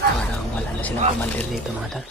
Parang wala na silang commander dito mga tol.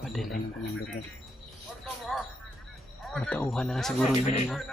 Madilim. Matauhan na lang siguro yun iwan.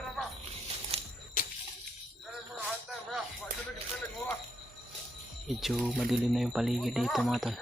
Medyo madilim na yung paligid dito mga tol.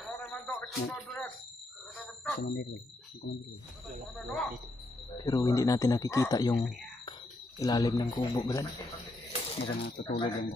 Pero hindi natin nakikita yung ilalim ng kubo, Brad. Baka natutulog yan.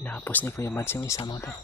Tinapos ni Kuya Mads yung isa mga tol.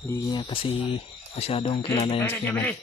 Hindi niya kasi masyadong kilala yan sa Kuya Mads.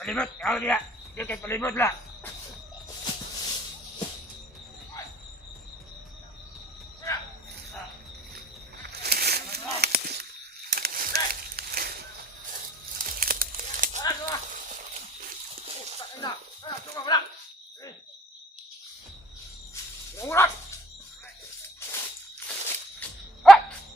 Palibot, kau dia. Dia kayak palibot lah.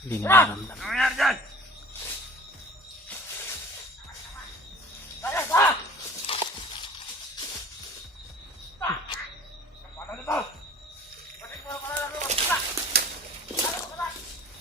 Hindi na naramdam.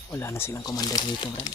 Wala na silang commander dito, Brad.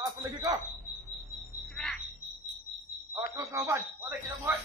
Apa lagi kau? Terus kawan, boleh kita buat.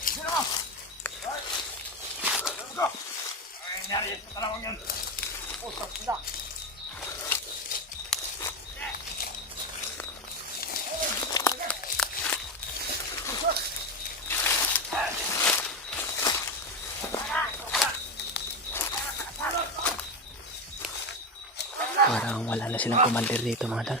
Parang wala na silang commander dito mga tol.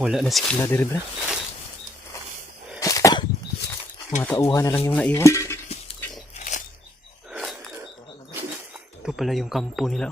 Wala na sila diri, bro. Mga tauhan na lang yung naiwan. Ito pala yung kampo nila.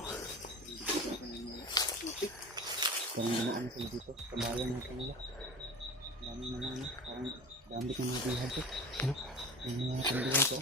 Parang dumaan sila dito. Pambayan natin nila. Dami naman. Parang dami ka mga bihag ko. Ano? Yung mga kandilan ko.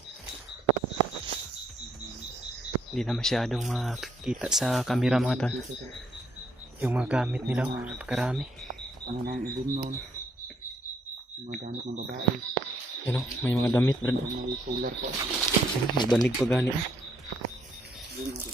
Hindi na masyadong makikita sa camera mga tol. Yung mga gamit nila. Pagkarami. Ano nang ibon noon. Yung mga gamit ng babae. Ano? May mga damit, bro. May solar po. Ano? May banig pa gani. Yun ako.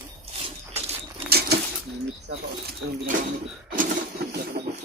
May mitsa pa. Ito yung ginagamit. Mitsa pa lang.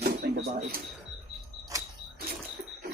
Mga tayong babae.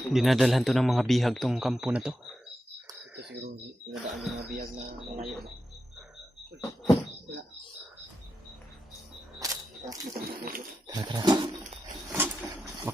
Dinadalhan to ng mga bihag tong kampo na to. Ito siguro tinadaan yung mga biyag na malayo.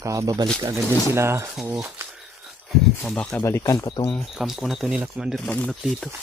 baka babalik agad din sila o baka balikan pa tong kampo na to nila Commander Bagnot dito.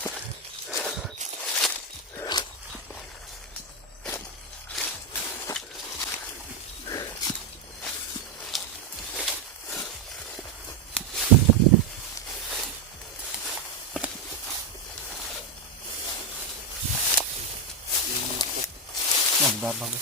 Nagbabago.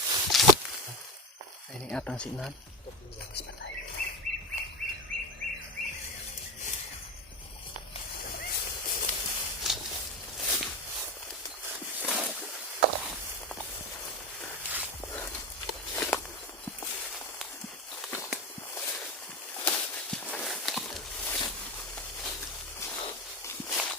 Ay, ni atang signal. Mas patay.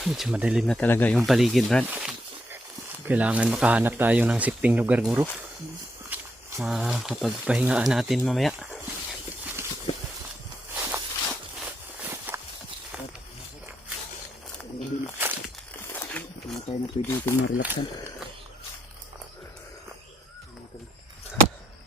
Medyo madilim na talaga yung paligid, Brad. Kailangan makahanap tayo ng sifting lugar, guro. Makapagpahingaan natin mamaya. Mga tayo na pwede natin ma-relaxan.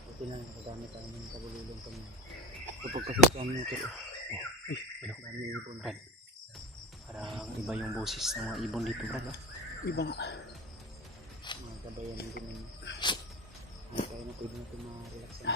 Buti na, nakadami tayo ng kabululong kami. Kapag kasisyan natin, dami ibon. Brad, parang iba yung boses ng mga ibon dito, Brad. Oh. Ibang mga kabayan din naman. Mga tayo na pwede natin ma-relaxan.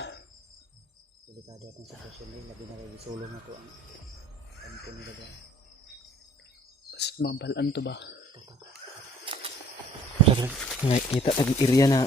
Delikado atong sitwasyon na labi na rin solo na to ang kampo nila ba. Mas mabalaan to ba? Brad, kita tag area na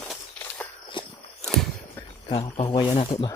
kapahuwayan na to ba?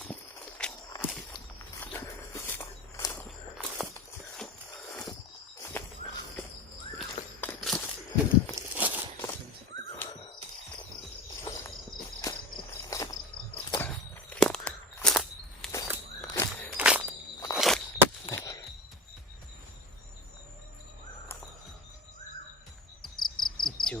Medyo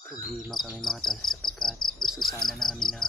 problema kami mga tol sapagkat gusto sana namin na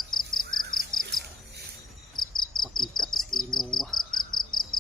makita si Noah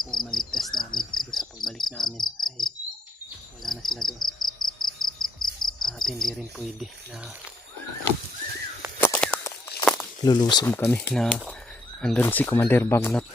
o maligtas namin, pero sa pagbalik namin ay wala na sila doon at hindi rin pwede na lulusob kami na andun si Commander Bagnot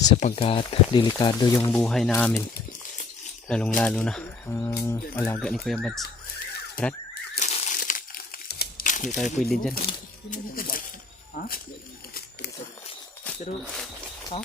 sapagkat delikado yung buhay namin, lalong lalo na ang alaga ni Kuya Bads. Brad, hindi tayo pwede dyan. Ha? Pero, ha?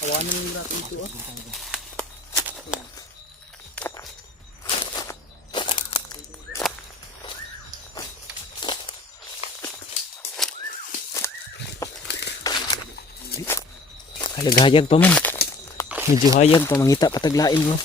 Kawanan yung natin ito ah. Hayag-hayag pa man. Medyo hayag pa, mangita pataglain mo.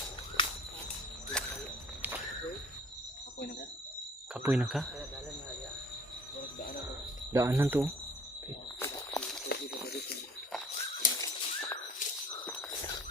Kapoy na ka? Daanan to.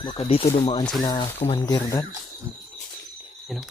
Baka dito dumaan sila Commander Brad. You know?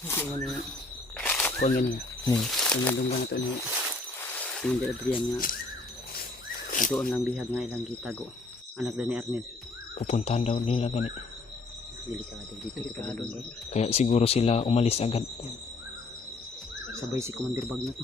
Hindi mo na kung ganyan. Kung nandunggan ito ni Commander Adrian nga doon lang bihag nga ilang gitago. Anak na ni Arnel. Pupuntahan daw nila gani. Delikado dito. Kaya siguro sila umalis agad. Sabay si Commander Bagnot.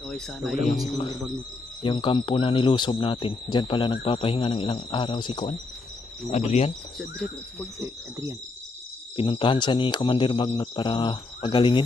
Sabay sana yung si Commander Bagnot. Yung kampo na nilusob natin, dyan pala nagpapahinga ng ilang araw si Kuan. Adrian. Si Adrian. Pinuntahan siya ni Commander Bagnot para pagalingin.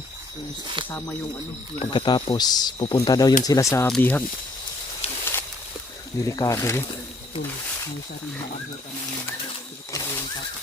Kasama yung ano. Pagkatapos, pupunta daw yun sila sa bihag. Delikado yun. May sarang maabutan ng delikado yung tapa.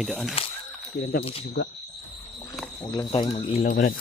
May daan. Kilanda mo si Suga. Huwag lang tayong mag-ilaw, Brad.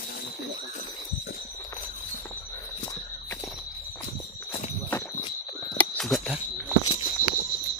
Sugat ha?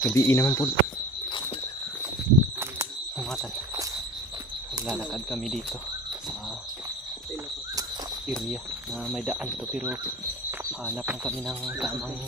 Gabiin naman po. Umatan. Naglalakad kami dito sa area na may daan to, pero hanap lang kami ng tamang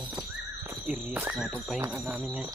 area na pagpahinga namin yan.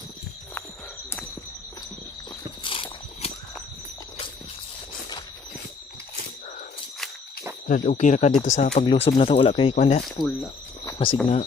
Brad, okay ra ka dito sa paglusob na to, wala kay kuan diha. Wala. Masig na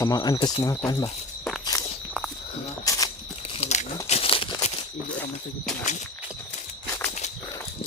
tamaan kasi mga kuan ba. Wala na. Hindi raman sa gitna na.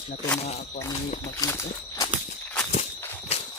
Na to maakuha ni Magnet eh.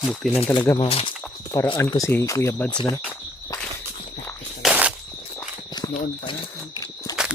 Buti lang talaga mga paraan to si Kuya Bads ba na? Noon pa yan.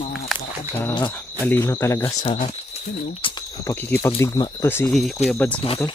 Mga paraan. Alino talaga sa Yun o. pakikipagdigma to si Kuya Bads mga tol.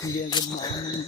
Hindi agad maano na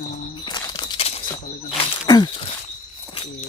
sa talagang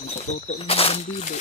nakatuto ng mga bandido.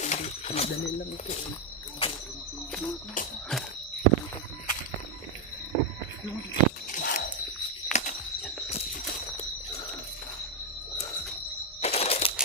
Madali lang ito eh.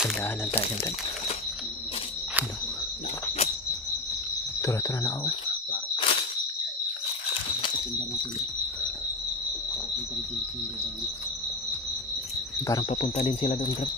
Tandaanan tayo ng tan. Ano? Tura-tura na ako. Parang papunta din sila doon, Brad.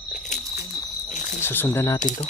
Susundan natin to.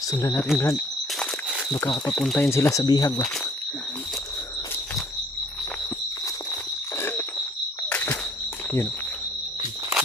Sundan natin, Brad. Baka papuntahin sila sa bihag ba? Yun.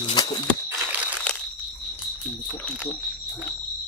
Niloko mo. Niloko ito.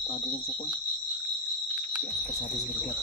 Pwede lang sa kuwan. Yes, kasari sa rigat.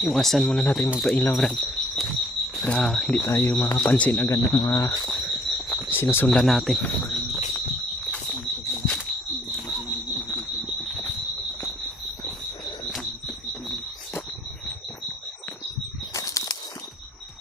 Iwasan muna natin magpailaw, Brad. Para hindi tayo mapansin agad ng mga sinusundan natin.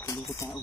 Niloko tao.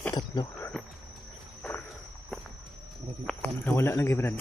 Tatlo. Nawala lagi, Brad.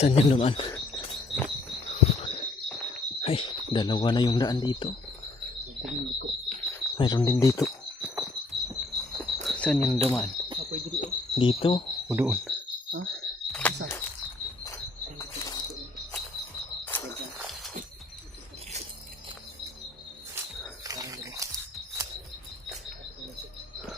Saan yung naman? Ay, dalawa na yung daan dito. Mayroon din dito. Saan yung daman? Pwede rin o. Dito o doon? Ha? Isa.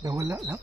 Nawala lang.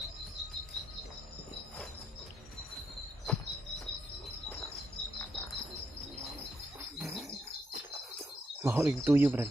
Mahulig tuyo, Brad.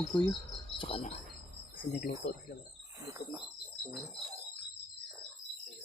Huwag tuyo. Saka na. Kasi nagluto na sila. Likod na.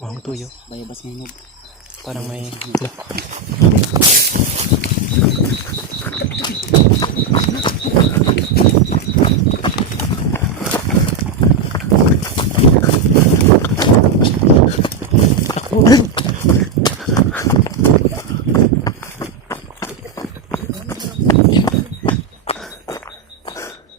Mahul tuyo. Bayabas ng hinog. Parang may...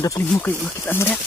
Daplin mo kayo makita mo rin.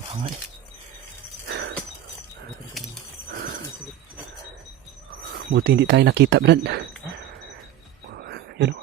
Angay. Buti hindi tayo nakita, Brad. Yun o.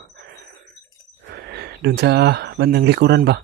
Doon sa bandang likuran ba,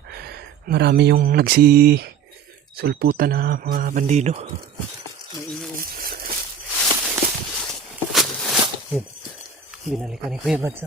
marami yung nagsisulputan na mga bandido. May inyo o. Yun. Binalikan ni Kuya Bads.